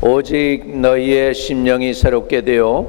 오직 너희의 심령이 새롭게 되어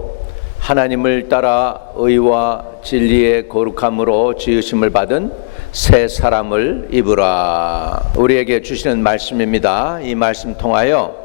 하나님을 따라 의와 진리의 거룩함으로 지으심을 받은 새 사람을 입으라. 우리에게 주시는 말씀입니다. 이 말씀 통하여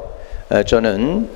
저는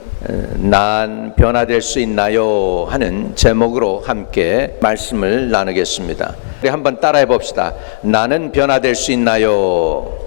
난 변화될 수 있나요? 하는 제목으로 함께 말씀을 나누겠습니다. 우리 한번 따라해 봅시다. 나는 변화될 수 있나요?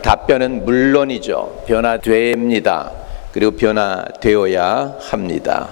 답변은 물론이죠. 변화됩니다. 그리고 변화되어야 합니다.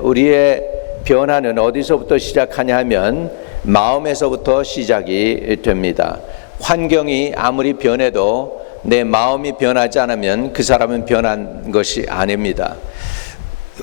우리의 변화는 어디서부터 시작하냐 하면 마음에서부터 시작이 됩니다. 환경이 아무리 변해도 내 마음이 변하지 않으면 그 사람은 변한 것이 아닙니다.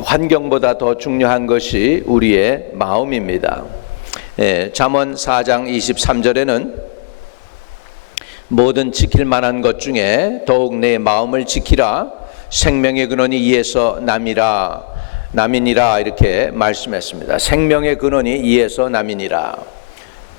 환경보다 더 중요한 것이 우리의 마음입니다. 잠언 4장 23절에는 모든 지킬 만한 것 중에 더욱 내 마음을 지키라. 생명의 근원이 이에서 남이니라 이렇게 말씀했습니다. 생명의 근원이 이에서 남이니라.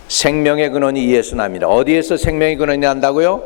생명의 근원이 이에서 남이라. 어디에서 생명의 근원이 난다고요?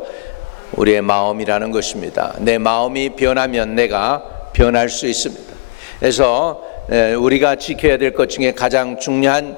우리의 마음이라는 것입니다. 내 마음이 변하면 내가 변할 수 있습니다. 그래서 우리가 지켜야 될 것 중에 가장 중요한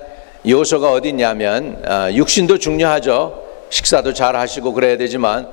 요소가 어디 있냐면 육신도 중요하죠. 식사도 잘 하시고 그래야 되지만,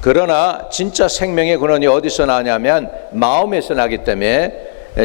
그러나 진짜 생명의 근원이 어디서 나냐면 마음에서 나기 때문에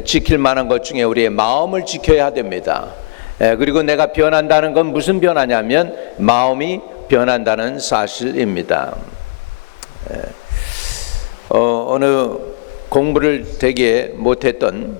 지킬 만한 것 중에 우리의 마음을 지켜야 됩니다. 그리고 내가 변한다는 건 무슨 변화냐면 마음이 변한다는 사실입니다. 어느 공부를 되게 못했던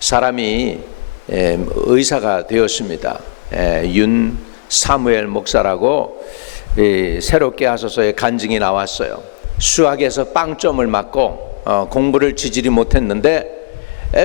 사람이 의사가 되었습니다. 윤 사무엘 목사라고 새롭게 하소서의 간증이 나왔어요. 수학에서 빵점을 맞고 공부를 지지리 못했는데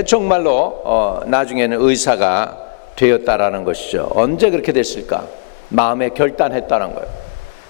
정말로 나중에는 의사가 되었다라는 것이죠. 언제 그렇게 됐을까? 마음에 결단했다는 거예요.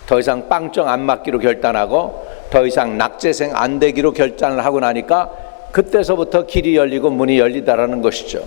더 이상 빵점 안 맞기로 결단하고 더 이상 낙제생 안 되기로 결단을 하고 나니까 그때서부터 길이 열리고 문이 열리다라는 것이죠.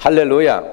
할렐루야.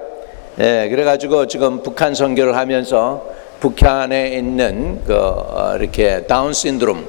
그래가지고 지금 북한 선교를 하면서 북한에 있는 이렇게 다운 신드롬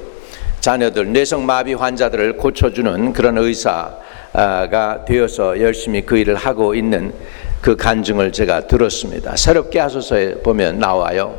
자녀들, 뇌성마비 환자들을 고쳐주는 그런 의사가 되어서 열심히 그 일을 하고 있는 그 간증을 제가 들었습니다. 새롭게 하소서에 보면 나와요.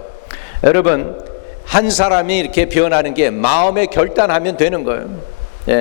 여러분, 한 사람이 이렇게 변하는 게 마음에 결단하면 되는 거예요.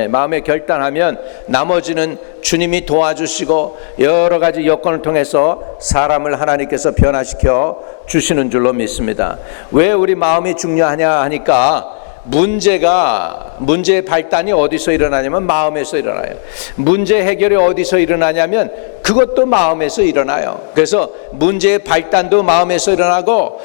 마음에 결단하면 나머지는 주님이 도와주시고 여러 가지 여건을 통해서 사람을 하나님께서 변화시켜 주시는 줄로 믿습니다. 왜 우리 마음이 중요하냐 하니까 문제의 발단이 어디서 일어나냐면 마음에서 일어나요. 문제 해결이 어디서 일어나냐면 그것도 마음에서 일어나요. 그래서 문제의 발단도 마음에서 일어나고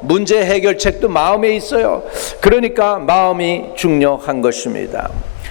문제 해결책도 마음에 있어요. 그러니까 마음이 중요한 것입니다.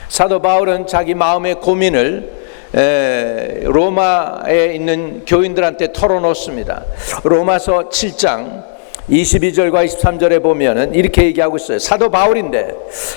사도 바울은 자기 마음의 고민을 로마에 있는 교인들한테 털어놓습니다. 로마서 7장 22절과 23절에 보면은 이렇게 얘기하고 있어요. 사도 바울인데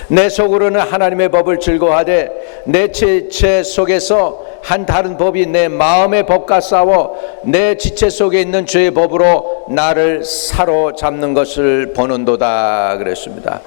내 속으로는 하나님의 법을 즐거워하되 내 지체 속에서 한 다른 법이 내 마음의 법과 싸워 내 지체 속에 있는 죄의 법으로 나를 사로잡는 것을 보는도다 그랬습니다.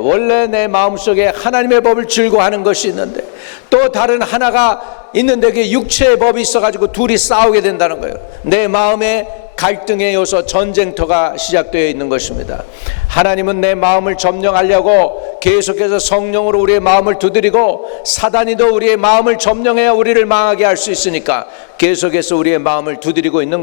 원래 내 마음속에 하나님의 법을 즐거워하는 것이 있는데 또 다른 하나가 있는데 그게 육체의 법이 있어가지고 둘이 싸우게 된다는 거예요. 내 마음에 갈등의 요소, 전쟁터가 시작되어 있는 것입니다. 하나님은 내 마음을 점령하려고 계속해서 성령으로 우리의 마음을 두드리고 사단이도 우리의 마음을 점령해야 우리를 망하게 할 수 있으니까 계속해서 우리의 마음을 두드리고 있는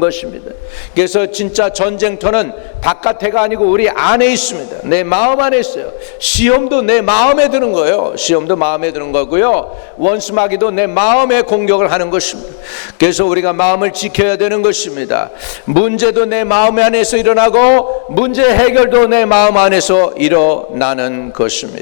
것입니다. 그래서 진짜 전쟁터는 바깥에가 아니고 우리 안에 있습니다. 내 마음 안에 있어요. 시험도 내 마음에 드는 거예요. 시험도 마음에 드는 거고요. 원수마귀도 내 마음에 공격을 하는 것입니다. 그래서 우리가 마음을 지켜야 되는 것입니다. 문제도 내 마음 안에서 일어나고 문제 해결도 내 마음 안에서 일어나는 것입니다.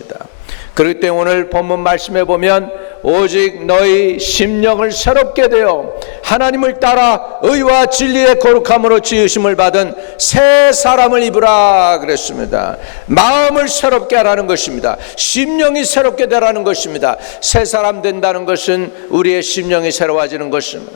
그렇기 때문에 오늘 본문 말씀에 보면 오직 너희 심령을 새롭게 되어 하나님을 따라 의와 진리의 거룩함으로 지으심을 받은 새 사람을 입으라 그랬습니다. 마음을 새롭게 하라는 것입니다. 심령이 새롭게 되라는 것입니다. 새 사람 된다는 것은 우리의 심령이 새로워지는 것입니다.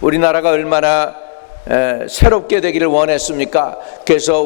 우리나라가 얼마나 새롭게 되기를 원했습니까? 그래서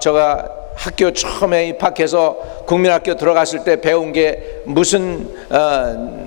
제가 학교 처음에 입학해서 국민학교 들어갔을 때 배운 게 무슨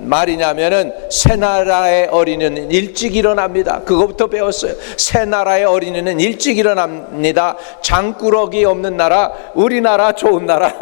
말이냐면은 새 나라의 어린이는 일찍 일어납니다. 그거부터 배웠어요. 새 나라의 어린이는 일찍 일어납니다. 장꾸러기 없는 나라, 우리나라 좋은 나라.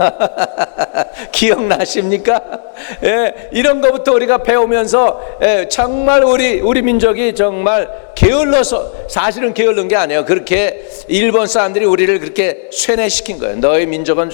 기억나십니까? 예, 이런 거부터 우리가 배우면서 정말 우리 민족이 정말 게을러서, 사실은 게을른 게 아니에요. 그렇게 일본 사람들이 우리를 그렇게 쇠뇌시킨 거예요. 너희 민족은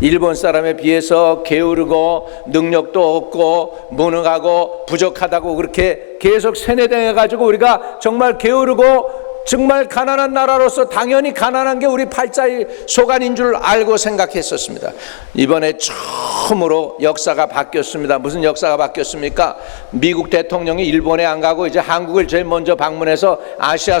일본 사람에 비해서 게으르고 능력도 없고 무능하고 부족하다고 그렇게 계속 세뇌당해 가지고 우리가 정말 게으르고 정말 가난한 나라로서 당연히 가난한 게 우리 팔자의 소관인 줄 알고 생각했었습니다. 이번에 처음으로 역사가 바뀌었습니다. 무슨 역사가 바뀌었습니까? 미국 대통령이 일본에 안 가고 이제 한국을 제일 먼저 방문해서 아시아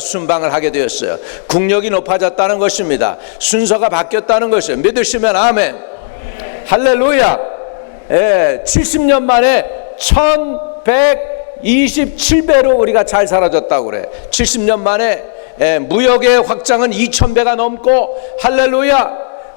순방을 하게 되었어요. 국력이 높아졌다는 것입니다. 순서가 바뀌었다는 것이에요. 믿으시면 아멘. 할렐루야. 70년 만에 1127배로 우리가 잘 사라졌다고 그래. 70년 만에 무역의 확장은 2000배가 넘고, 할렐루야,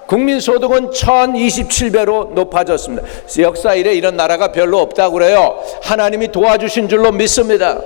국민소득은 1027배로 높아졌습니다. 역사 이래 이런 나라가 별로 없다고 그래요. 하나님이 도와주신 줄로 믿습니다.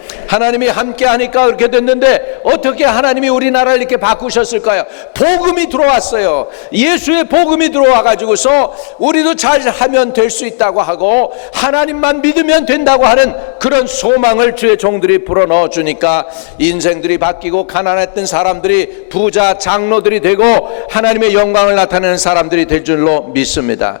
하나님이 함께 하니까 그렇게 됐는데, 어떻게 하나님이 우리나라를 이렇게 바꾸셨을까요? 복음이 들어왔어요. 예수의 복음이 들어와 가지고서 우리도 잘하면 될 수 있다고 하고 하나님만 믿으면 된다고 하는 그런 소망을 주의 종들이 불어넣어 주니까 인생들이 바뀌고 가난했던 사람들이 부자 장로들이 되고 하나님의 영광을 나타내는 사람들이 될 줄로 믿습니다.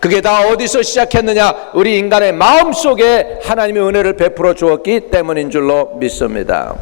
그게 다 어디서 시작했느냐? 우리 인간의 마음속에 하나님의 은혜를 베풀어 주었기 때문인 줄로 믿습니다.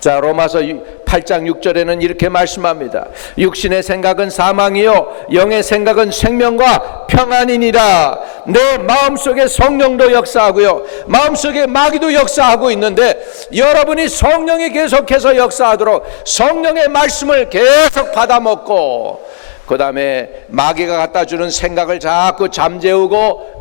자, 로마서 8장 6절에는 이렇게 말씀합니다. 육신의 생각은 사망이요 영의 생각은 생명과 평안이니라. 내 마음속에 성령도 역사하고요, 마음속에 마귀도 역사하고 있는데, 여러분이 성령이 계속해서 역사하도록 성령의 말씀을 계속 받아먹고, 그 다음에 마귀가 갖다주는 생각을 자꾸 잠재우고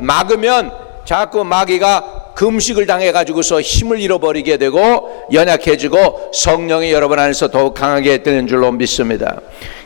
막으면 자꾸 마귀가 금식을 당해가지고서 힘을 잃어버리게 되고 연약해지고 성령이 여러분 안에서 더욱 강하게 되는 줄로 믿습니다.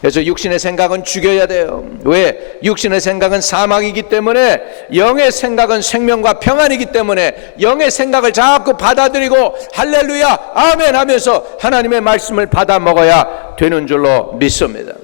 그래서 육신의 생각은 죽여야 돼요. 왜? 육신의 생각은 사망이기 때문에, 영의 생각은 생명과 평안이기 때문에 영의 생각을 자꾸 받아들이고 할렐루야 아멘 하면서 하나님의 말씀을 받아 먹어야 되는 줄로 믿습니다.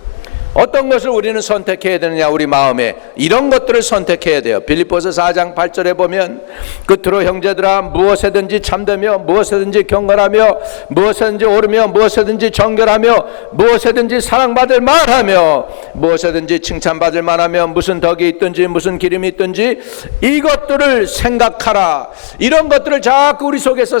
어떤 것을 우리는 선택해야 되느냐? 우리 마음에 이런 것들을 선택해야 돼요. 빌립보서 4장 8절에 보면, 끝으로 형제들아 무엇에든지 참되며 무엇에든지 경건하며 무엇에든지 오르며 무엇에든지 정결하며 무엇에든지 사랑받을 만하며 무엇에든지 칭찬받을 만하며 무슨 덕이 있든지 무슨 기름이 있든지 이것들을 생각하라. 이런 것들을 자꾸 우리 속에서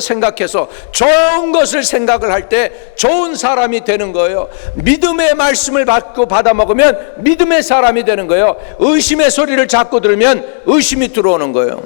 생각해서 좋은 것을 생각을 할 때 좋은 사람이 되는 거예요. 믿음의 말씀을 받고 받아 먹으면 믿음의 사람이 되는 거예요. 의심의 소리를 자꾸 들으면 의심이 들어오는 거예요.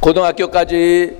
고등학교까지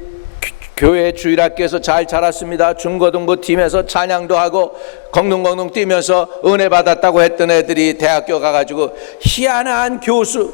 교회 주일학교에서 잘 자랐습니다. 중고등부 팀에서 찬양도 하고 공동공동 뛰면서 은혜 받았다고 했던 애들이 대학교 가가지고 희한한 교수,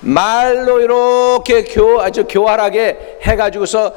말로 이렇게 아주 교활하게 해가지고서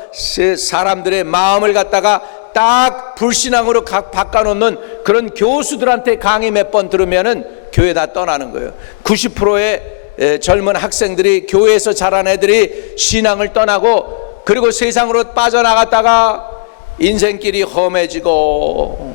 사람들의 마음을 갖다가 딱 불신앙으로 바꿔놓는 그런 교수들한테 강의 몇 번 들으면은 교회 다 떠나는 거예요. 90%의 젊은 학생들이, 교회에서 자란 애들이 신앙을 떠나고 그리고 세상으로 빠져나갔다가 인생길이 험해지고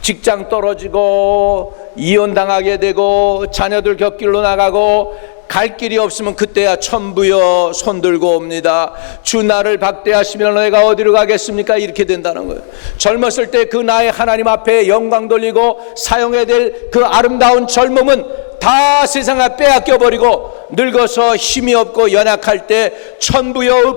직장 떨어지고 이혼당하게 되고 자녀들 곁길로 나가고 갈 길이 없으면 그때야 천부여 손들고 옵니다. 주 나를 박대하시면 너희가 어디로 가겠습니까? 이렇게 된다는 거예요. 젊었을 때 그 나의 하나님 앞에 영광 돌리고 사용해야 될 그 아름다운 젊음은 다 세상 앞에 빼앗겨버리고 늙어서 힘이 없고 연약할 때 천부여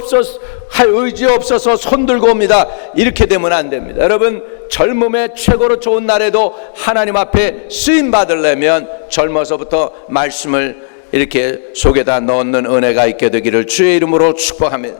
할 의지 없어서 손들고 옵니다. 이렇게 되면 안 됩니다. 여러분, 젊음의 최고로 좋은 날에도 하나님 앞에 쓰임 받으려면 젊어서부터 말씀을 이렇게 속에다 넣는 은혜가 있게 되기를 주의 이름으로 축복합니다.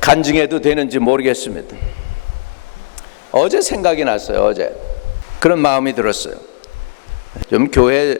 간증해도 되는지 모르겠습니다. 어제 생각이 났어요. 어제 그런 마음이 들었어요. 좀 교회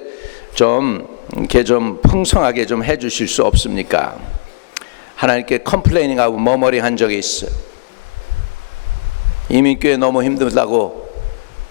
좀 이렇게 좀 풍성하게 좀 해주실 수 없습니까? 하나님께 컴플레이닝하고 머머링한 적이 있어요. 이민교회 너무 힘들다고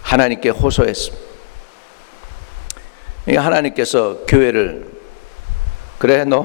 하나님께 호소했습니다. 하나님께서 교회를 그래 너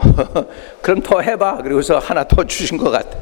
그럼 더 해봐. 그리고서 하나 더 주신 것 같아.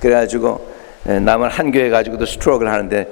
그래가지고 남은 한 교회 가지고도 스트로크를 하는데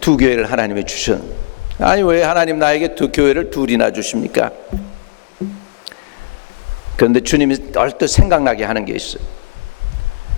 두 교회를 하나님이 주셨. 아니 왜 하나님 나에게 두 교회를 둘이나 주십니까? 그런데 주님이 얼뜻 생각나게 하는 게 있어요.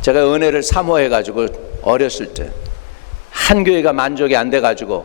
제가 은혜를 사모해가지고 어렸을 때 한 교회가 만족이 안 돼가지고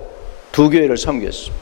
두 교회를 섬겼어요.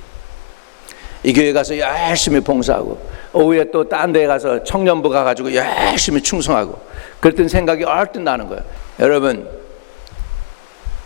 이 교회 가서 열심히 봉사하고 오후에 또 딴 데 가서 청년부 가가지고 열심히 충성하고 그랬던 생각이 얼뜻 나는 거예요. 여러분,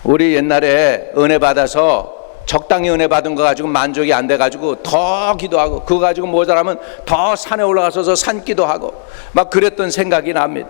우리 옛날에 은혜 받아서 적당히 은혜 받은 거 가지고 만족이 안 돼가지고 더 기도하고 그거 가지고 모자라면 더 산에 올라가서 산기도 하고 막 그랬던 생각이 납니다.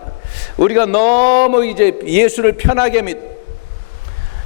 우리가 너무 이제 예수를 편하게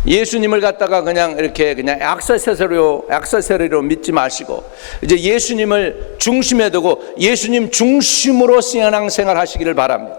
예수님을 갖다가 그냥 이렇게 그냥 액세서리로 믿지 마시고 이제 예수님을 중심에 두고 예수님 중심으로 신앙생활 하시기를 바랍니다.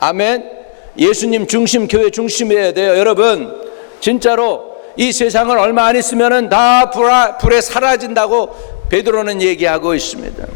아멘. 예수님 중심, 교회 중심이어야 돼요. 여러분, 진짜로 이 세상은 얼마 안 있으면은 다 불에 사라진다고 베드로는 얘기하고 있습니다.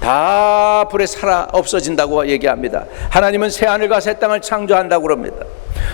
다 불에 없어진다고 얘기합니다. 하나님은 새 하늘과 새 땅을 창조한다고 그럽니다.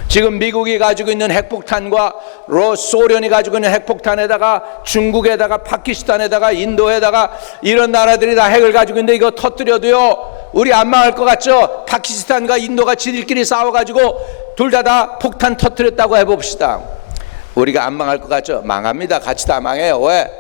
지금 미국이 가지고 있는 핵폭탄과 소련이 가지고 있는 핵폭탄에다가 중국에다가 파키스탄에다가 인도에다가 이런 나라들이 다 핵을 가지고 있는데 이거 터뜨려도요 우리 안 망할 것 같죠? 파키스탄과 인도가 지들끼리 싸워가지고 둘 다 폭탄 터뜨렸다고 해봅시다. 우리가 안 망할 것 같죠? 망합니다. 같이 다 망해요. 왜?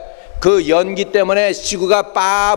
그 연기 때문에 지구가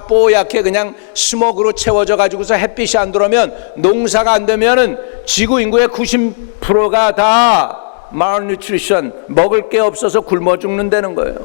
뽀얗게 그냥 스모그로 채워져 가지고서 햇빛이 안 들어오면 농사가 안 되면은 지구 인구의 90%가 다 malnutrition, 먹을 게 없어서 굶어 죽는다는 거예요.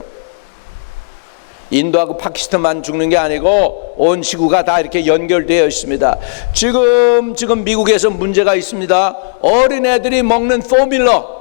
인도하고 파키스탄만 죽는 게 아니고 온 지구가 다 이렇게 연결되어 있습니다. 지금 미국에서 문제가 있습니다. 어린애들이 먹는 포뮬러,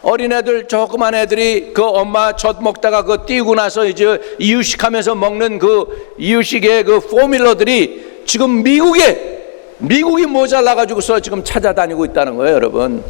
어린애들 조그만 애들이 그 엄마 젖 먹다가 그거 띄우고 나서 이제 이유식하면서 먹는 그 이유식의 그 포뮬러들이 지금 미국이 모자라 가지고서 지금 찾아다니고 있다는 거예요. 여러분,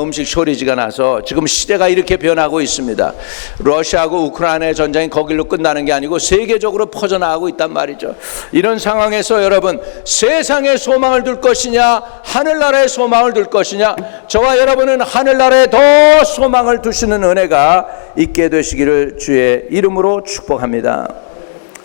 음식 쇼리지가 나서 지금 시대가 이렇게 변하고 있습니다. 러시아하고 우크라이나의 전쟁이 거길로 끝나는 게 아니고 세계적으로 퍼져나가고 있단 말이죠. 이런 상황에서 여러분, 세상에 소망을 둘 것이냐 하늘나라에 소망을 둘 것이냐, 저와 여러분은 하늘나라에 더 소망을 두시는 은혜가 있게 되시기를 주의 이름으로 축복합니다.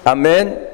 아멘.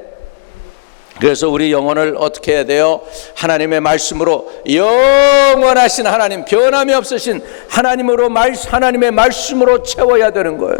그래서 우리 영혼을 어떻게 해야 돼요? 하나님의 말씀으로, 영원하신 하나님, 변함이 없으신 하나님의 말씀으로 채워야 되는 거예요.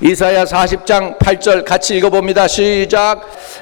이사야 40장 8절 같이 읽어봅니다. 시작.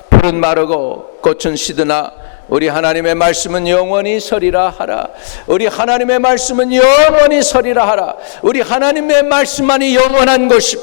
풀은 마르고 꽃은 시드나 우리 하나님의 말씀은 영원히 서리라 하라. 우리 하나님의 말씀은 영원히 서리라 하라. 우리 하나님의 말씀만이 영원한 것입.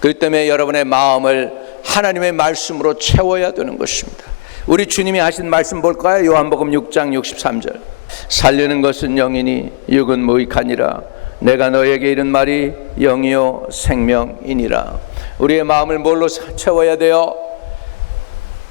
그렇기 때문에 여러분의 마음을 하나님의 말씀으로 채워야 되는 것입니다. 우리 주님이 하신 말씀 볼까요? 요한복음 6장 63절. 살리는 것은 영이니 육은 무익하니라. 내가 너에게 이른 말이 영이요 생명이니라. 우리의 마음을 뭘로 채워야 돼요?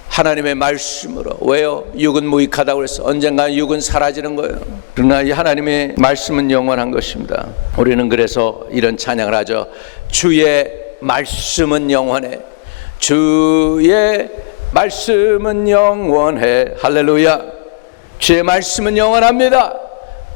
하나님의 말씀으로. 왜요? 육은 무익하다고 그래서 언젠가 육은 사라지는 거예요. 그러나 이 하나님의 말씀은 영원한 것입니다. 우리는 그래서 이런 찬양을 하죠. 주의 말씀은 영원해. 주의 말씀은 영원해. 할렐루야. 주의 말씀은 영원합니다.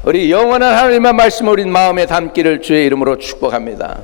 우리 영원한 하나님의 말씀을 우리 마음에 담기를 주의 이름으로 축복합니다.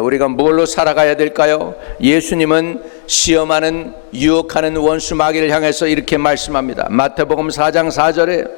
우리가 뭘로 살아가야 될까요? 예수님은 시험하는 유혹하는 원수 마귀를 향해서 이렇게 말씀합니다. 마태복음 4장 4절에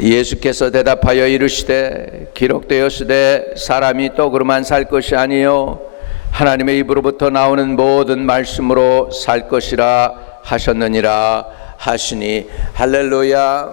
예수께서 대답하여 이르시되 기록되었으되 사람이 떡으로만 살 것이 아니요 하나님의 입으로부터 나오는 모든 말씀으로 살 것이라 하셨느니라 하시니. 할렐루야.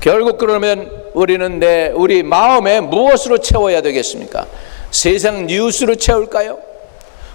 결국 그러면 우리는 우리 마음에 무엇으로 채워야 되겠습니까? 세상 뉴스로 채울까요?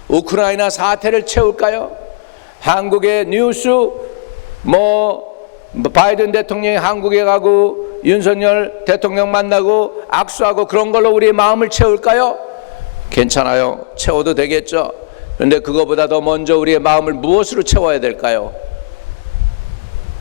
우크라이나 사태를 채울까요? 한국의 뉴스, 바이든 대통령이 한국에 가고 윤석열 대통령 만나고 악수하고 그런 걸로 우리의 마음을 채울까요? 괜찮아요. 채워도 되겠죠. 그런데 그거보다 더 먼저 우리의 마음을 무엇으로 채워야 될까요?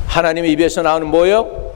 하나님 입에서 나오는 뭐요?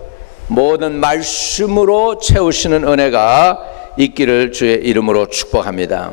모든 말씀으로 채우시는 은혜가 있기를 주의 이름으로 축복합니다.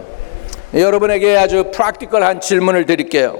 여러분에게 아주 프랙티컬한 질문을 드릴게요.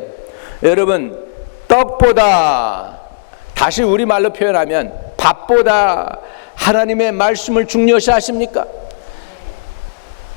여러분, 떡 떡보다, 다시 우리말로 표현하면 밥보다 하나님의 말씀을 중요시 하십니까?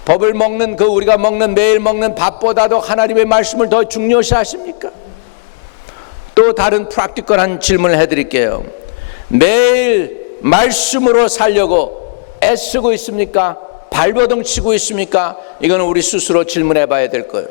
법을 먹는 우리가 먹는 매일 먹는 밥보다도 하나님의 말씀을 더 중요시 하십니까? 또 다른 프랙티컬한 질문을 해드릴게요. 매일 말씀으로 살려고 애쓰고 있습니까? 발버둥 치고 있습니까? 이건 우리 스스로 질문해 봐야 될 거예요.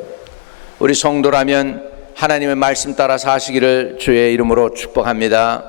우리 성도라면 하나님의 말씀 따라 사시기를 주의 이름으로 축복합니다.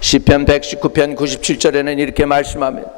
시편 119편 97절에는 이렇게 말씀합니다.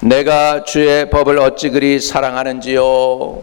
내가 주의 법을 어찌 그리 사랑하는지요.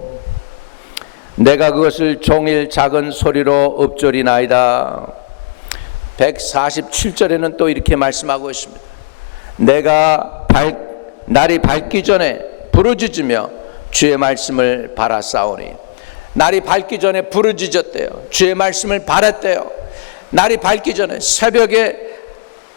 내가 그것을 종일 작은 소리로 읊조리나이다. 147절에는 또 이렇게 말씀하고 있습니다. 내가 날이 밝기 전에 부르짖으며 주의 말씀을 바라싸우니. 날이 밝기 전에 부르짖었대요. 주의 말씀을 바랐대요. 날이 밝기 전에 새벽에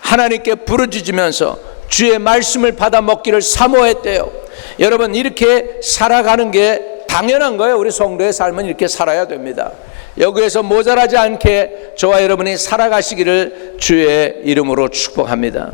하나님께 부르짖으면서 주의 말씀을 받아 먹기를 사모했대요. 여러분, 이렇게 살아가는 게 당연한 거예요. 우리 성도의 삶은 이렇게 살아야 됩니다. 여기에서 모자라지 않게 저와 여러분이 살아가시기를 주의 이름으로 축복합니다.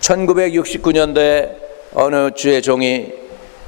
1969년도에 어느 주의 종이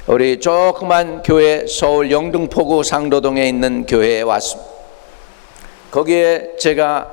우리 조그만 교회, 서울 영등포구 상도동에 있는 교회에 왔습니다. 거기에 제가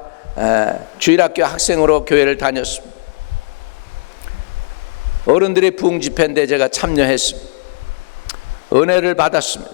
주일학교 학생으로 교회를 다녔습니다. 어른들의 부흥 집회인데 제가 참여했습니다. 은혜를 받았습니다.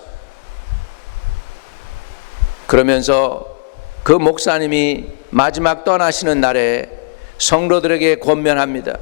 그러면서 그 목사님이 마지막 떠나시는 날에 성도들에게 권면합니다.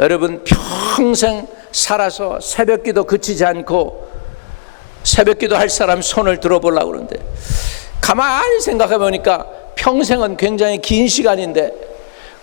여러분, 평생 살아서 새벽기도 그치지 않고 새벽기도 할 사람 손을 들어보려고 그러는데, 가만히 생각해 보니까 평생은 굉장히 긴 시간인데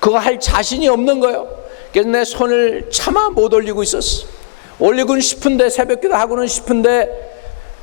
그거 할 자신이 없는 거예요. 그래서 내 손을 차마 못 올리고 있었어. 올리고는 싶은데, 새벽기도 하고는 싶은데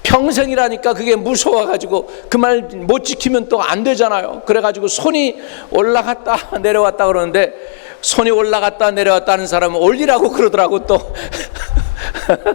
평생이라니까 그게 무서워가지고 그 말 못 지키면 또 안 되잖아요. 그래가지고 손이 올라갔다 내려왔다 그러는데, 손이 올라갔다 내려왔다는 사람은 올리라고 그러더라고 또.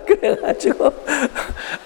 그래가지고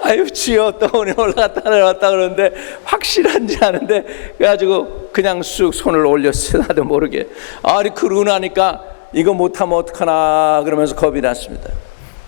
아유 주여, 또 오늘 올라갔다 내려왔다 그러는데 확실한지 아는데, 그래가지고 그냥 쑥 손을 올렸어요. 나도 모르게. 아니 그러고 나니까 이거 못하면 어떡하나 그러면서 겁이 났습니다.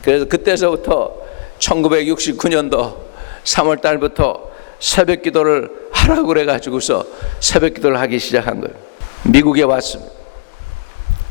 그래서 그때서부터 1969년도 3월 달부터 새벽 기도를 하라고 그래가지고서 새벽 기도를 하기 시작한 거예요. 미국에 왔습니다.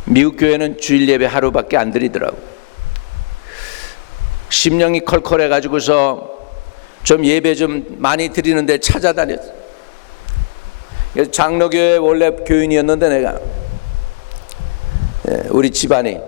미국 교회는 주일 예배 하루밖에 안 드리더라고. 심령이 컬컬해가지고서 좀 예배 좀 많이 드리는데 찾아다녔어요. 그래서 장로교회 원래 교인이었는데 내가, 우리 집안이,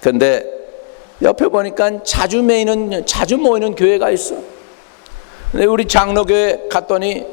근데 옆에 보니까 자주 모이는 교회가 있어. 근데 우리 장로교회 갔더니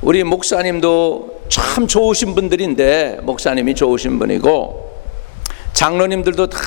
우리 목사님도 참 좋으신 분들인데, 목사님이 좋으신 분이고 장로님들도 다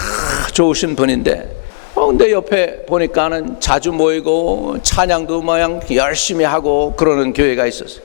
좋으신 분인데, 근데 옆에 보니까는 자주 모이고 찬양도 모양 열심히 하고 그러는 교회가 있었어요.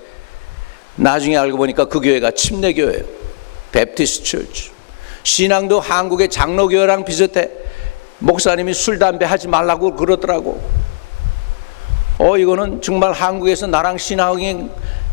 나중에 알고 보니까 그 교회가 침례교회예요. 베프티스트 처치. 신앙도 한국의 장로교회랑 비슷해. 목사님이 술 담배 하지 말라고 그러더라고. 이거는 정말 한국에서 나랑 신앙이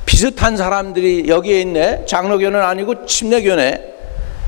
비슷한 사람들이 여기에 있네. 장로교는 아니고 침례교네.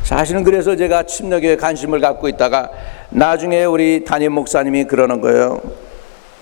사실은 그래서 제가 침례교에 관심을 갖고 있다가 나중에 우리 담임 목사님이 그러는 거예요.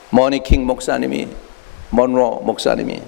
머니킹 목사님이, 먼로 목사님이,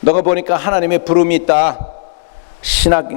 너가 보니까 하나님의 부름이 있다.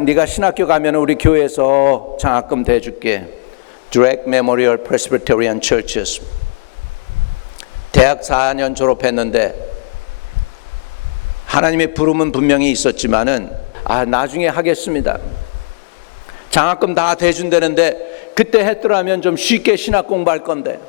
네가 신학교 가면 우리 교회에서 장학금 대줄게. Drake Memorial Presbyterian Churches. 대학 4년 졸업했는데 하나님의 부름은 분명히 있었지만은 나중에 하겠습니다. 장학금 다 대준다는데 그때 했더라면 좀 쉽게 신학 공부할 건데,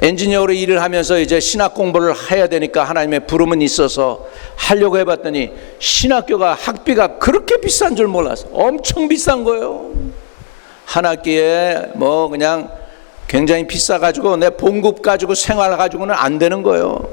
엔지니어로 일을 하면서 이제 신학 공부를 해야 되니까 하나님의 부름은 있어서 하려고 해봤더니 신학교가 학비가 그렇게 비싼 줄 몰라서 엄청 비싼 거예요. 한 학기에 뭐 그냥 굉장히 비싸가지고 내 봉급 가지고 생활 가지고는 안 되는 거예요.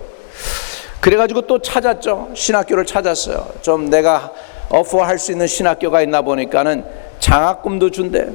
그래가지고 또 찾았죠. 신학교를 찾았어요. 좀 내가 어포할 수 있는 신학교가 있나 보니까는 장학금도 준대.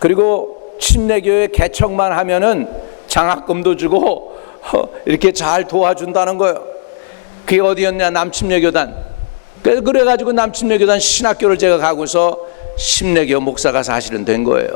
그리고 침례교회 개척만 하면은 장학금도 주고 이렇게 잘 도와준다는 거예요. 그게 어디였냐? 남침례교단. 그래가지고 남침례교단 신학교를 제가 가고서 침례교 목사가 사실은 된 거예요.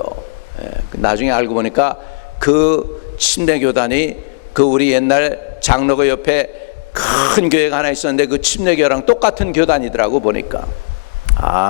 나중에 알고 보니까 그 침례교단이 그 우리 옛날 장로교 옆에 큰 교회가 하나 있었는데 그 침례교랑 똑같은 교단이더라고 보니까.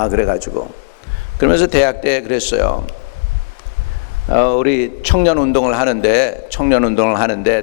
그래가지고 그러면서 대학 때 그랬어요. 우리 청년 운동을 하는데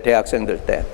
대학생들 때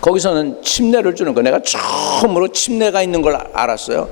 거기서는 침례를 주는 거. 내가 처음으로 침례가 있는 걸 알았어요.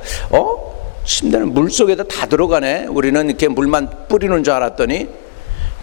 침례는 물 속에다 다 들어가네. 우리는 이렇게 물만 뿌리는 줄 알았더니,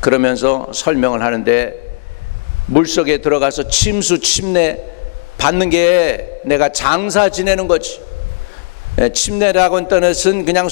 그러면서 설명을 하는데 물 속에 들어가서 침례 받는 게 내가 장사 지내는 거지. 침례라고 하는 뜻은 그냥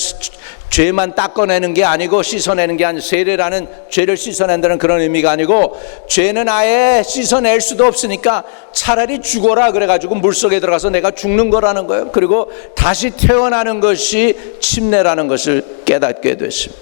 죄만 닦아내는 게 아니고, 씻어내는 게 아니고, 세례라는 죄를 씻어낸다는 그런 의미가 아니고, 죄는 아예 씻어낼 수도 없으니까 차라리 죽어라 그래가지고 물속에 들어가서 내가 죽는 거라는 거예요. 그리고 다시 태어나는 것이 침례라는 것을 깨닫게 됐습니다.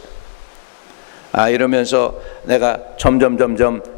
이러면서 내가 점점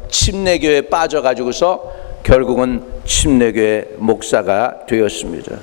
침례교에 빠져가지고서 결국은 침례교의 목사가 되었습니다.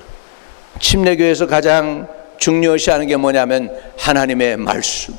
침례교에서 가장 중요시하는 게 뭐냐면 하나님의 말씀.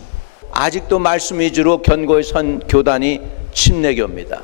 아직도 말씀 위주로 견고히 선 교단이 침례교입니다.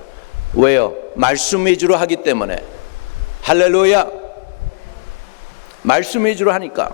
왜요? 말씀 위주로 하기 때문에. 할렐루야. 말씀 위주로 하니까.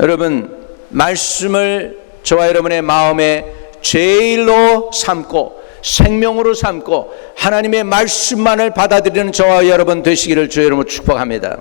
여러분, 말씀을 저와 여러분의 마음에 제일로 삼고 생명으로 삼고 하나님의 말씀만을 받아들이는 저와 여러분 되시기를 주의 이름으로 축복합니다.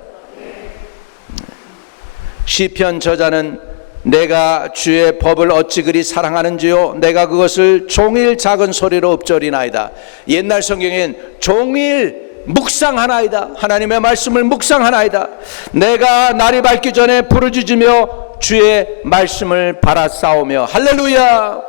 시편 저자는 내가 주의 법을 어찌 그리 사랑하는지요, 내가 그것을 종일 작은 소리로 읊조리나이다. 옛날 성경엔 종일 묵상하나이다. 하나님의 말씀을 묵상하나이다. 내가 날이 밝기 전에 부르짖으며 주의 말씀을 바라싸우며. 할렐루야.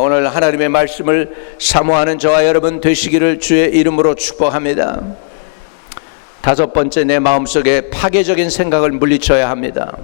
오늘 하나님의 말씀을 사모하는 저와 여러분 되시기를 주의 이름으로 축복합니다. 다섯 번째, 내 마음속에 파괴적인 생각을 물리쳐야 합니다.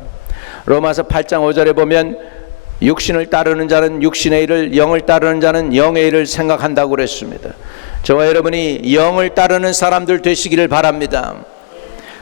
로마서 8장 5절에 보면 육신을 따르는 자는 육신의 일을, 영을 따르는 자는 영의 일을 생각한다고 그랬습니다. 저와 여러분이 영을 따르는 사람들 되시기를 바랍니다.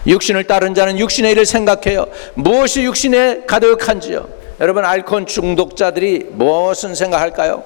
육신을 따르는 자는 육신의 일을 생각해요. 무엇이 육신에 가득한지요. 여러분, 알코올 중독자들이 무엇은 생각할까요?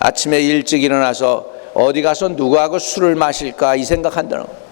아침에 일찍 일어나서 어디 가서 누구하고 술을 마실까 이 생각한다는 거예요.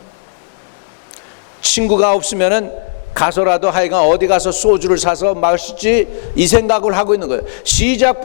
친구가 없으면은 가서라도 하여간 어디 가서 소주를 사서 마실지 이 생각을 하고 있는 거예요.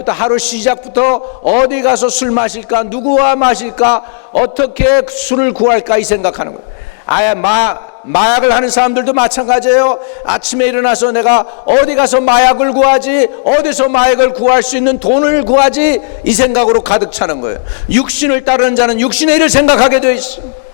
하루 시작부터 어디 가서 술 마실까, 누구와 마실까, 어떻게 술을 구할까 이 생각하는 거예요. 아예 마약을 하는 사람들도 마찬가지예요. 아침에 일어나서 내가 어디 가서 마약을 구하지, 어디서 마약을 구할 수 있는 돈을 구하지 이 생각으로 가득 차는 거예요. 육신을 따르는 자는 육신의 일을 생각하게 되어 있어요.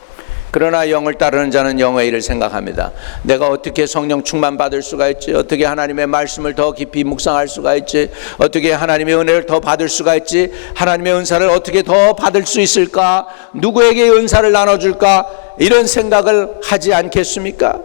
그러나 영을 따르는 자는 영의 일을 생각합니다. 내가 어떻게 성령 충만 받을 수가 있지, 어떻게 하나님의 말씀을 더 깊이 묵상할 수가 있지, 어떻게 하나님의 은혜를 더 받을 수가 있지, 하나님의 은사를 어떻게 더 받을 수 있을까, 누구에게 은사를 나눠줄까, 이런 생각을 하지 않겠습니까?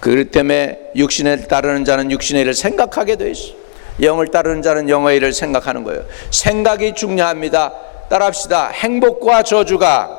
그렇기 때문에 육신을 따르는 자는 육신의 일을 생각하게 돼 있어요. 영을 따르는 자는 영의 일을 생각하는 거예요. 생각이 중요합니다. 따라합시다. 행복과 저주가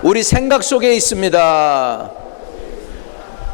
우리 생각 속에 있습니다.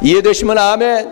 이해되시면 아멘.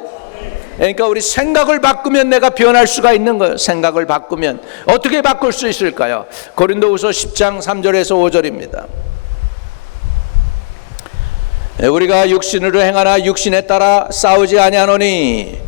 그러니까 우리 생각을 바꾸면 내가 변할 수가 있는 거예요. 생각을 바꾸면 어떻게 바꿀 수 있을까요? 고린도후서 10장 3절에서 5절입니다. 우리가 육신으로 행하나 육신에 따라 싸우지 아니하노니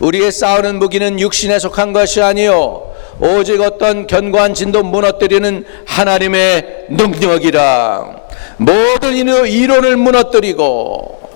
우리의 싸우는 무기는 육신에 속한 것이 아니요 오직 어떤 견고한 진도 무너뜨리는 하나님의 능력이라. 모든 이론을 무너뜨리고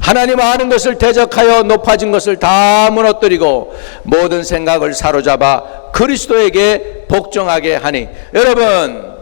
하나님 아는 것을 대적하여 높아진 것을 다 무너뜨리고 모든 생각을 사로잡아 그리스도에게 복종하게 하니. 여러분,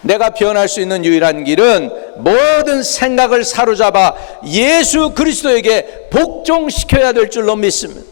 내가 변할 수 있는 유일한 길은 모든 생각을 사로잡아 예수 그리스도에게 복종시켜야 될 줄로 믿습니다.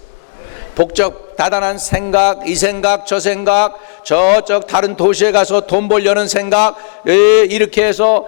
다단한 생각, 이 생각, 저 생각, 저쪽 다른 도시에 가서 돈 벌려는 생각, 이렇게 해서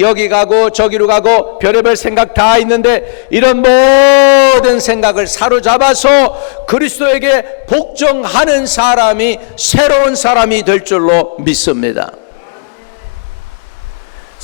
여기 가고 저기로 가고 별의별 생각 다 있는데, 이런 모든 생각을 사로잡아서 그리스도에게 복종하는 사람이 새로운 사람이 될 줄로 믿습니다.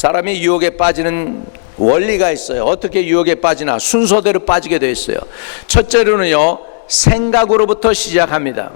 사람이 유혹에 빠지는 원리가 있어요. 어떻게 유혹에 빠지나? 순서대로 빠지게 되어 있어요. 첫째로는요, 생각으로부터 시작합니다.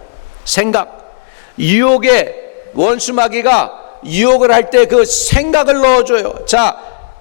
생각. 유혹에 원수 마귀가 유혹을 할 때 그 생각을 넣어줘요. 자,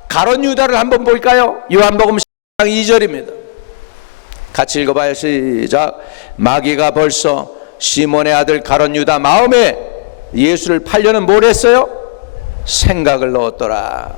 가룟 유다를 한번 볼까요? 요한복음 10장 2절입니다. 같이 읽어봐요. 시작. 마귀가 벌써 시몬의 아들 가룟 유다 마음에 예수를 팔려는 뭘 했어요? 생각을 넣었더라.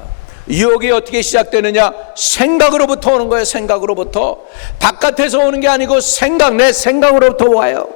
유혹이 어떻게 시작되느냐? 생각으로부터 오는 거예요. 생각으로부터. 바깥에서 오는 게 아니고 생각, 내 생각으로부터 와요.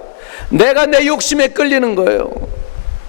내가 내 욕심에 끌리는 거예요.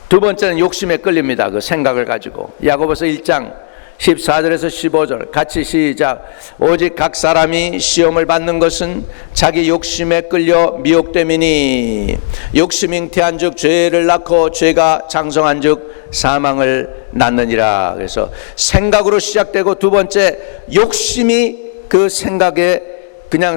두 번째는 욕심에 끌립니다. 그 생각을 가지고. 야고보서 1장 14절에서 15절 같이 시작. 오직 각 사람이 시험을 받는 것은 자기 욕심에 끌려 미혹됨이니 욕심 잉태한 즉 죄를 낳고 죄가 장성한 즉 사망을 낳느니라. 그래서 생각으로 시작되고, 두 번째 욕심이 그 생각에 그냥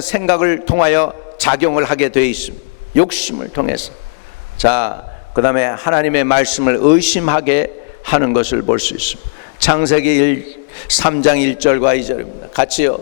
생각을 통하여 작용을 하게 되어 있습니다. 욕심을 통해서. 자, 그 다음에 하나님의 말씀을 의심하게 하는 것을 볼 수 있습니다. 창세기 3장 1절과 2절입니다. 같이요.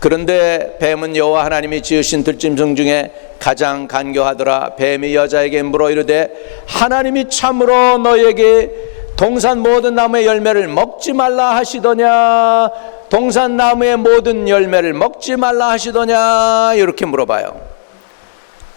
그런데 뱀은 여호와 하나님이 지으신 들짐승 중에 가장 간교하더라. 뱀이 여자에게 물어 이르되 하나님이 참으로 너에게 동산 모든 나무의 열매를 먹지 말라 하시더냐? 동산 나무의 모든 열매를 먹지 말라 하시더냐? 이렇게 물어봐요.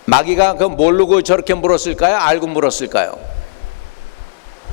마귀가 그 모르고 저렇게 물었을까요? 알고 물었을까요?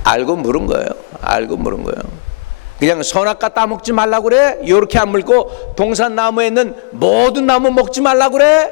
알고 물은 거예요. 알고 물은 거예요. 그냥 선악과 따먹지 말라고 그래? 이렇게 안 물고 동산 나무에 있는 모든 나무 먹지 말라고 그래?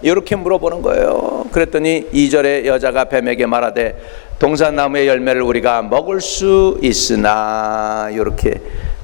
이렇게 물어보는 거예요. 그랬더니 2절에 여자가 뱀에게 말하되 동산 나무의 열매를 우리가 먹을 수 있으나, 이렇게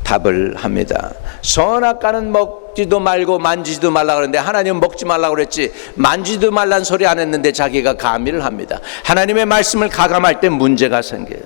답을 합니다. 선악과는 먹지도 말고 만지지도 말라고 그랬는데 하나님은 먹지 말라고 그랬지 만지지도 말란 소리 안 했는데 자기가 가미를 합니다. 하나님의 말씀을 가감할 때 문제가 생겨요.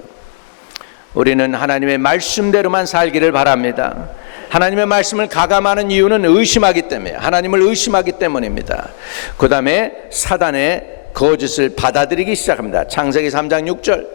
우리는 하나님의 말씀대로만 살기를 바랍니다. 하나님의 말씀을 가감하는 이유는 의심하기 때문에, 하나님을 의심하기 때문입니다. 그 다음에 사단의 거짓을 받아들이기 시작합니다. 창세기 3장 6절.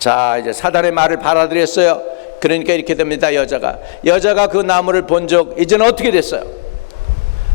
자, 이제 사단의 말을 받아들였어요. 그러니까 이렇게 됩니다. 여자가 그 나무를 본 적 이제는 어떻게 됐어요?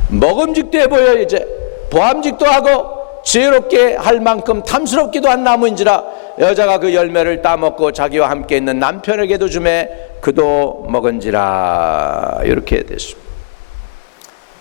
먹음직도 보여. 이제 보암직도 하고 지혜롭게 할 만큼 탐스럽기도 한 나무인지라 여자가 그 열매를 따먹고 자기와 함께 있는 남편에게도 주매 그도 먹은지라. 이렇게 됐습니다.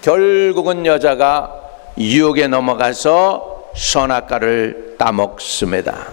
결국은 여자가 유혹에 넘어가서 선악과를 따먹습니다.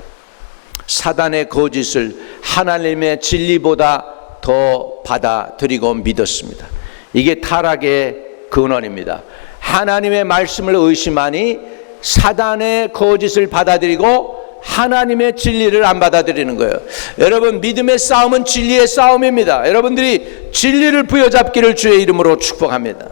사단의 거짓을 하나님의 진리보다 더 받아들이고 믿었습니다. 이게 타락의 근원입니다. 하나님의 말씀을 의심하니 사단의 거짓을 받아들이고 하나님의 진리를 안 받아들이는 거예요. 여러분, 믿음의 싸움은 진리의 싸움입니다. 여러분들이 진리를 부여잡기를 주의 이름으로 축복합니다.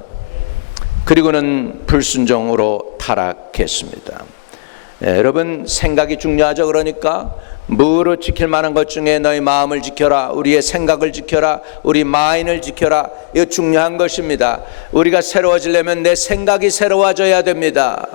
그리고는 불순종으로 타락했습니다. 여러분, 생각이 중요하죠. 그러니까 무릇 지킬 만한 것 중에 너희 마음을 지켜라, 우리의 생각을 지켜라, 우리 마인을 지켜라. 이거 중요한 것입니다. 우리가 새로워지려면 내 생각이 새로워져야 됩니다.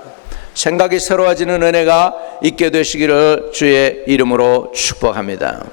생각이 새로워지는 은혜가 있게 되시기를 주의 이름으로 축복합니다.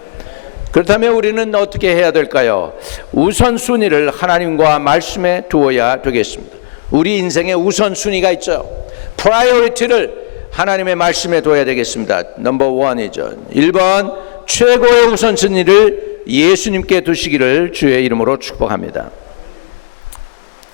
그렇다면 우리는 어떻게 해야 될까요? 우선순위를 하나님과 말씀에 두어야 되겠습니다. 우리 인생에 우선순위가 있죠. 프라이어리티를 하나님의 말씀에 둬야 되겠습니다. 넘버 1이죠. 1번, 최고의 우선순위를 예수님께 두시기를 주의 이름으로 축복합니다.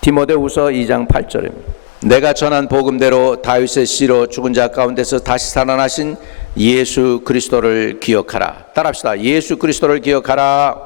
디모데후서 2장 8절입니다. 내가 전한 복음대로 다윗의 씨로 죽은 자 가운데서 다시 살아나신 예수 그리스도를 기억하라. 따라합시다. 예수 그리스도를 기억하라.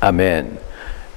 아멘.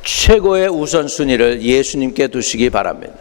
최고의 우선순위를 예수님께 두시기 바랍니다.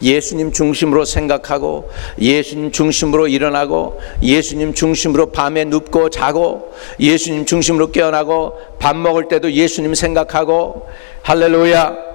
예수님 중심으로 생각하고, 예수님 중심으로 일어나고, 예수님 중심으로 밤에 눕고 자고, 예수님 중심으로 깨어나고, 밥 먹을 때도 예수님 생각하고. 할렐루야.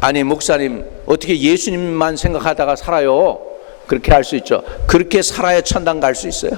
아니, 목사님 어떻게 예수님만 생각하다가 살아요? 그렇게 할 수 있죠. 그렇게 살아야 천당 갈 수 있어요.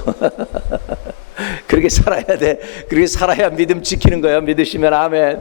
그렇게 살아야 돼. 그렇게 살아야 믿음 지키는 거예요. 믿으시면 아멘.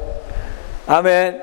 아멘.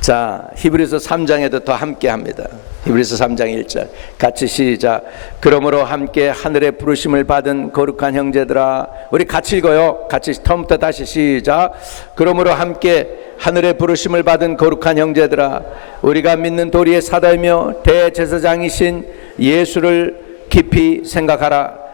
자, 히브리서 3장에도 더 함께 합니다. 히브리서 3장 1절 같이 시작. 그러므로 함께 하늘의 부르심을 받은 거룩한 형제들아, 우리 같이 읽어요. 같이 처음부터 다시 시작. 그러므로 함께 하늘의 부르심을 받은 거룩한 형제들아, 우리가 믿는 도리의 사도이며 대제사장이신 예수를 깊이 생각하라.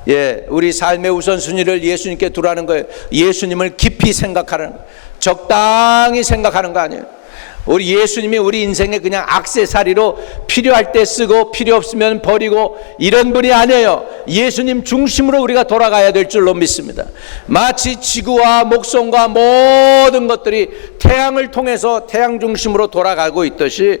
예, 우리 삶의 우선순위를 예수님께 두라는 거예요. 예수님을 깊이 생각하라는 거예요. 적당히 생각하는 거 아니에요. 우리 예수님이 우리 인생에 그냥 액세서리로 필요할 때 쓰고 필요 없으면 버리고 이런 분이 아니에요. 예수님 중심으로 우리가 돌아가야 될 줄로 믿습니다. 마치 지구와 목성과 모든 것들이 태양을 통해서 태양 중심으로 돌아가고 있듯이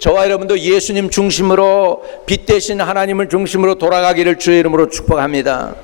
저와 여러분도 예수님 중심으로, 빛 대신 하나님을 중심으로 돌아가기를 주의 이름으로 축복합니다.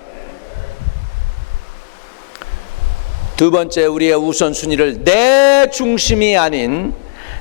두 번째, 우리의 우선순위를 내 중심이 아닌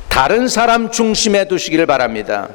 다른 사람 중심에 두시기를 바랍니다.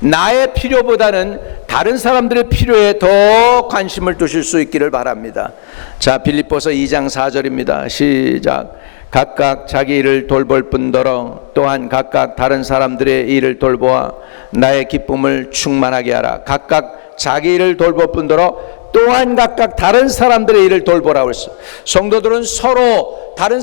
나의 필요보다는 다른 사람들의 필요에 더 관심을 두실 수 있기를 바랍니다. 자, 빌립보서 2장 4절입니다. 시작. 각각 자기 일을 돌볼 뿐더러 또한 각각 다른 사람들의 일을 돌보아 나의 기쁨을 충만하게 하라. 각각 자기 일을 돌볼 뿐더러 또한 각각 다른 사람들의 일을 돌보라고 했어요. 성도들은 서로 다른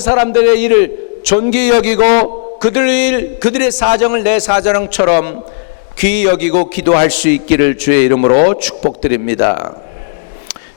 사람들의 일을 존귀 여기고 그들의 사정을 내 사정처럼 귀히 여기고 기도할 수 있기를 주의 이름으로 축복드립니다.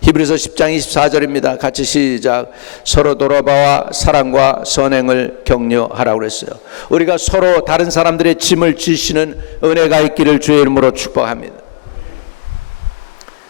히브리서 10장 24절입니다. 같이 시작. 서로 돌아봐와 사랑과 선행을 격려하라고 그랬어요. 우리가 서로 다른 사람들의 짐을 지시는 은혜가 있기를 주의 이름으로 축복합니다.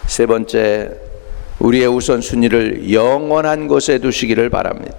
세 번째, 우리의 우선순위를 영원한 곳에 두시기를 바랍니다.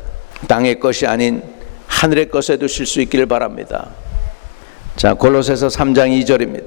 땅의 것이 아닌 하늘의 것에 두실 수 있기를 바랍니다. 자, 골로새서 3장 2절입니다.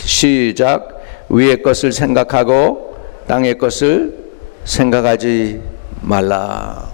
시작. 위의 것을 생각하고 땅의 것을 생각하지 말라.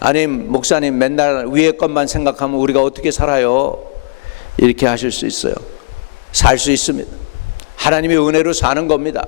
아니, 목사님 맨날 위의 것만 생각하면 우리가 어떻게 살아요? 이렇게 하실 수 있어요. 살 수 있습니다. 하나님의 은혜로 사는 겁니다.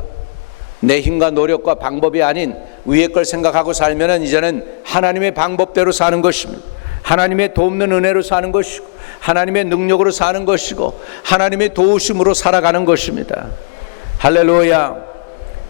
내 힘과 노력과 방법이 아닌 위의 걸 생각하고 살면은 이제는 하나님의 방법대로 사는 것입니다. 하나님의 돕는 은혜로 사는 것이고 하나님의 능력으로 사는 것이고 하나님의 도우심으로 살아가는 것입니다. 할렐루야.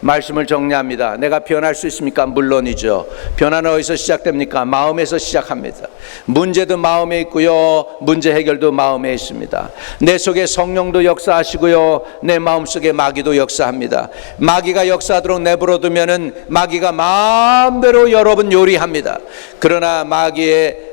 말씀을 정리합니다. 내가 변할 수 있습니까? 물론이죠. 변화는 어디서 시작됩니까? 마음에서 시작합니다. 문제도 마음에 있고요, 문제 해결도 마음에 있습니다. 내 속에 성령도 역사하시고요, 내 마음속에 마귀도 역사합니다. 마귀가 역사하도록 내버려두면은 마귀가 마음대로 여러분 요리합니다. 그러나 마귀의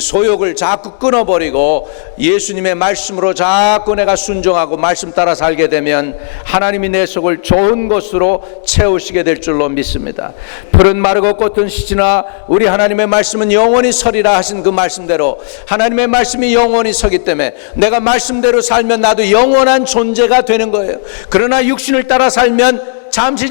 소욕을 자꾸 끊어버리고 예수님의 말씀으로 자꾸 내가 순종하고 말씀 따라 살게 되면 하나님이 내 속을 좋은 것으로 채우시게 될 줄로 믿습니다. 풀은 마르고 꽃은 시지나 우리 하나님의 말씀은 영원히 서리라 하신 그 말씀대로 하나님의 말씀이 영원히 서기 때문에 내가 말씀대로 살면 나도 영원한 존재가 되는 거예요. 그러나 육신을 따라 살면 잠시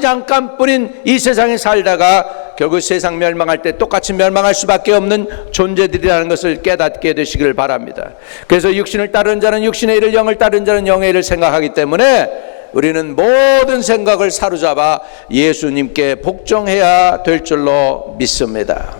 잠깐뿐인 이 세상에 살다가 결국 세상 멸망할 때 똑같이 멸망할 수밖에 없는 존재들이라는 것을 깨닫게 되시기를 바랍니다. 그래서 육신을 따르는 자는 육신의 일을, 영을 따르는 자는 영의 일을 생각하기 때문에 우리는 모든 생각을 사로잡아 예수님께 복종해야 될 줄로 믿습니다.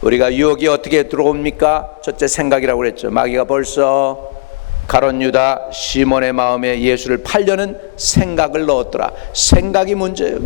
우리가 유혹이 어떻게 들어옵니까? 첫째, 생각이라고 그랬죠. 마귀가 벌써 가룟 유다 시몬의 마음에 예수를 팔려는 생각을 넣었더라. 생각이 문제예요.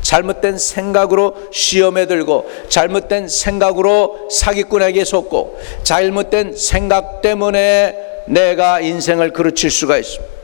잘못된 생각으로 시험에 들고 잘못된 생각으로 사기꾼에게 속고 잘못된 생각 때문에 내가 인생을 그르칠 수가 있습니다.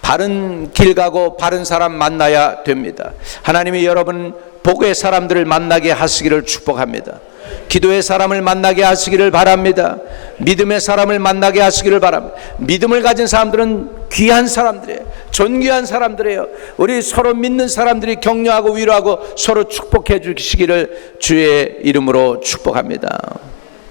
바른 길 가고 바른 사람 만나야 됩니다. 하나님이 여러분 복의 사람들을 만나게 하시기를 축복합니다. 기도의 사람을 만나게 하시기를 바랍니다. 믿음의 사람을 만나게 하시기를 바랍니다. 믿음을 가진 사람들은 귀한 사람들이에요. 존귀한 사람들이에요. 우리 서로 믿는 사람들이 격려하고 위로하고 서로 축복해 주시기를 주의 이름으로 축복합니다.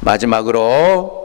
마지막으로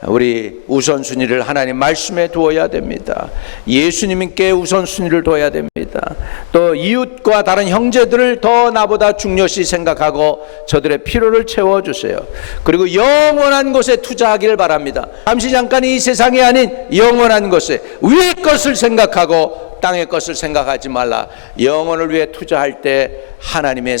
우리 우선순위를 하나님 말씀에 두어야 됩니다. 예수님께 우선순위를 둬야 됩니다. 또 이웃과 다른 형제들을 더 나보다 중요시 생각하고 저들의 필요를 채워주세요. 그리고 영원한 것에 투자하기를 바랍니다. 잠시 잠깐 이 세상이 아닌 영원한 것에, 위의 것을 생각하고 땅의 것을 생각하지 말라. 영혼을 위해 투자할 때 하나님의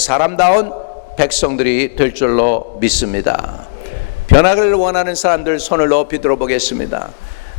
사람다운 백성들이 될 줄로 믿습니다. 변화를 원하는 사람들 손을 높이 들어보겠습니다.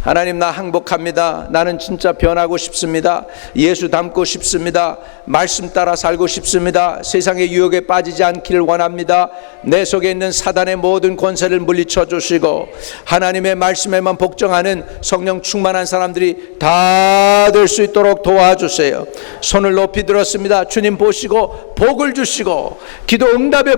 하나님, 나 행복합니다. 나는 진짜 변하고 싶습니다. 예수 닮고 싶습니다. 말씀 따라 살고 싶습니다. 세상의 유혹에 빠지지 않기를 원합니다. 내 속에 있는 사단의 모든 권세를 물리쳐 주시고 하나님의 말씀에만 복종하는 성령 충만한 사람들이 다 될 수 있도록 도와주세요. 손을 높이 들었습니다. 주님 보시고 복을 주시고 기도 응답의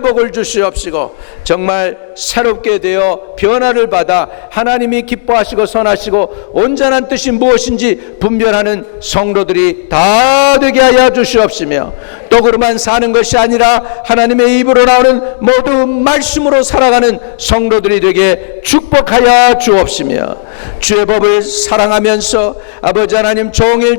복을 주시옵시고 정말 새롭게 되어 변화를 받아 하나님이 기뻐하시고 선하시고 온전한 뜻이 무엇인지 분별하는 성도들이 다 되게 하여 주시옵시며 떡으로만 사는 것이 아니라 하나님의 입으로 나오는 모든 말씀으로 살아가는 성도들이 되게 축복하여 주옵시며 주의 법을 사랑하면서 아버지 하나님 종일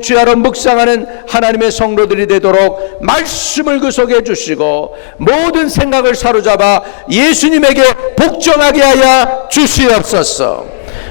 주야로 묵상하는 하나님의 성도들이 되도록 말씀을 그 속에 주시고 모든 생각을 사로잡아 예수님에게 복종하게 하여 주시옵소서.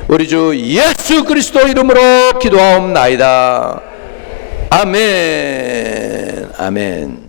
우리 주 예수 그리스도 이름으로 기도하옵나이다. 아멘. 아멘.